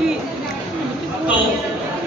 So,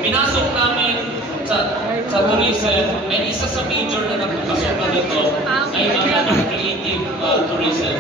pinasok namin sa tourism, and isa sa major na nagpapasok na dito ay ang creative tourism.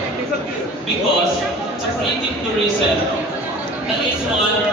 Because sa creative tourism, that is one,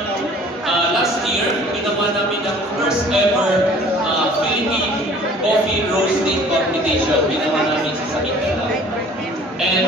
last year, ginawa namin ang first ever Philippine Coffee Roasting Competition. Ginawa namin sa Sakitana. And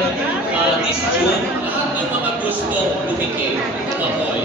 this June, lahat ng mga gusto lumikim, umamoy.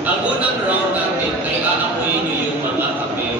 Ang unang round natin ay aamuyin nyo yung mga kape.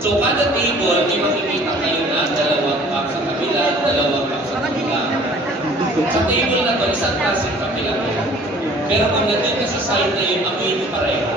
So, kada table, may makikita kayo na dalawang cup sa kabila, dalawang cup sa kabila. Sa table na to, isang klaseng kape lang yan. Pero kung nandun ka sa side na yun, amoy nyo pareho.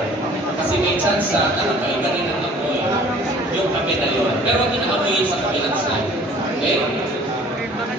Kasi may chance na nakaiba rin ang amoy yung kape na yun. Pero huwag nyo na-amoyin sa kabilang side. Okay?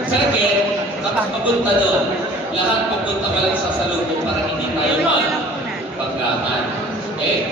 Second, kapag papunta doon, lahat papunta ka lang sa salubong para hindi tayo paggaman. Okay?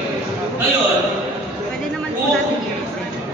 Ngayon, kung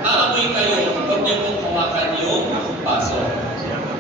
aamoy kayo, huwag niyo pong hawakan yung baso.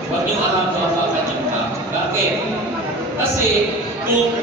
Huwag niyo hawakan yung cup. Bakit? Kasi kung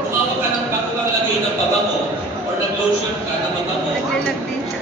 umawag ka ng bago kang lagay ng babango or nag-lotion ka ng babango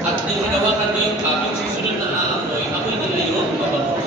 at hinawakan mo yung cup, yung susunod na aamoy, amoy nila yung babango.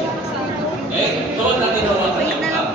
Okay? Doon natin hawakan yung cup.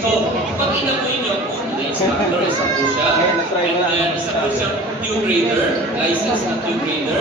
So, pag inamoy nyo, instructor, isa po siya. And then, isa po siyang new grader, licensed na new grader.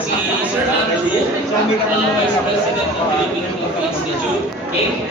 Si Sir Andrew, Vice President ng Philippine Coffee Institute. Okay?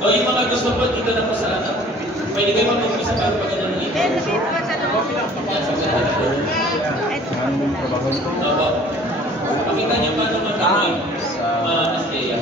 So, yung mga gusto po dito na po sa anak, pwede kayo mag-umpisa para pag ano na ito. Yan, sa senator. Pakita niyo paano mag-amoy, Ms. Dea.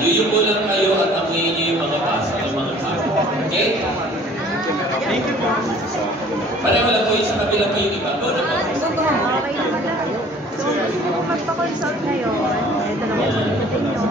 Yuyuko lang kayo at amoyin niyo yung mga basa, yung mga cup. Okay? Pareho lang po yung sa kabila po yung iba. Go na po. So, kung magpa-consult ngayon, ito lang yung sasagutin nyo.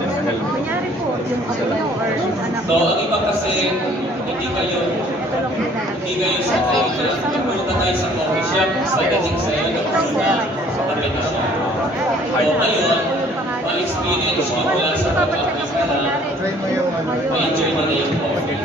Kunyari po, yung apo nyo or anak So, ang iba kasi, hindi kayo sa tayo. Pumunta tayo sa coffee shop, pagdating sa'yo, napunta sa kapita siya. So, ngayon, ma-experience nyo mula sa kapatid ka na ma-enjoy nyo na yung coffee.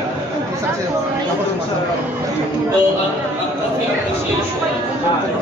So, ang coffee appreciation,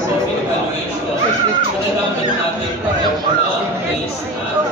coffee evaluation, ginagamit natin para ang taste na.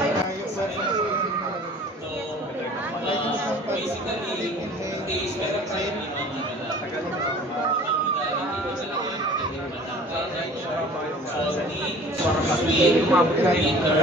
So, basically, ang taste, meron tayo limang salty, sweet, bitter,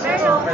sour,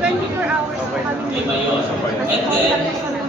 24 hours po kami. lima yun. And then,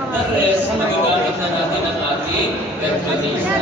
the rest, magagamit na natin ang ating reputation.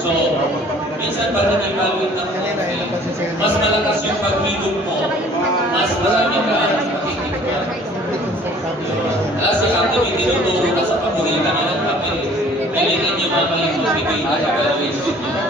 So, minsan parang i-evaluate ng coffee, mas malakas yung paghilog mo, mas marami ka makikita. Kasi actually, tinuturo ka sa paborito niya ng kape. Kailangan niyo makikibigay na evaluation niyo.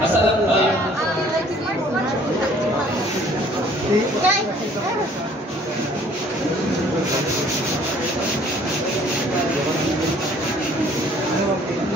Masarap ba?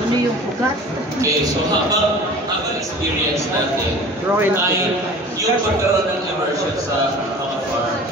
Ano yung ugat? Okay, so habang experience natin ay yung pagkaroon ng immersion sa mga farm.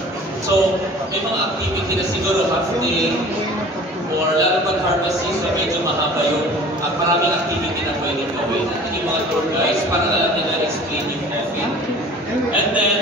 So, may mga activity na siguro half day or lalo pag harvest season, medyo mahaba yung maraming activity na pwedeng gawin. At yung mga tour guys, para alam nila explain yung coffee. And then,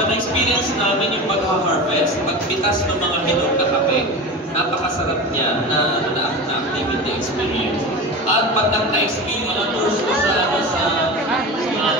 sa na-experience namin yung pag-harvest, pagpitas ng mga hinog na kape, napakasarap niya na activity experience. At pag na-experience ang tours ko sa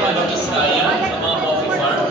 Pag-Biskaya, sa mga coffee farm.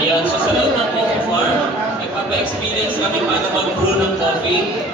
Ayan, so sa loob ng coffee farm, may papa-experience kami paano mag-brew ng coffee.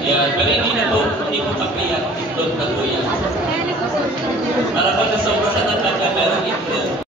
Ayan, pero hindi po kape yan, itlog na po yan. Para pag nasobra ka ng taga, meron itlog.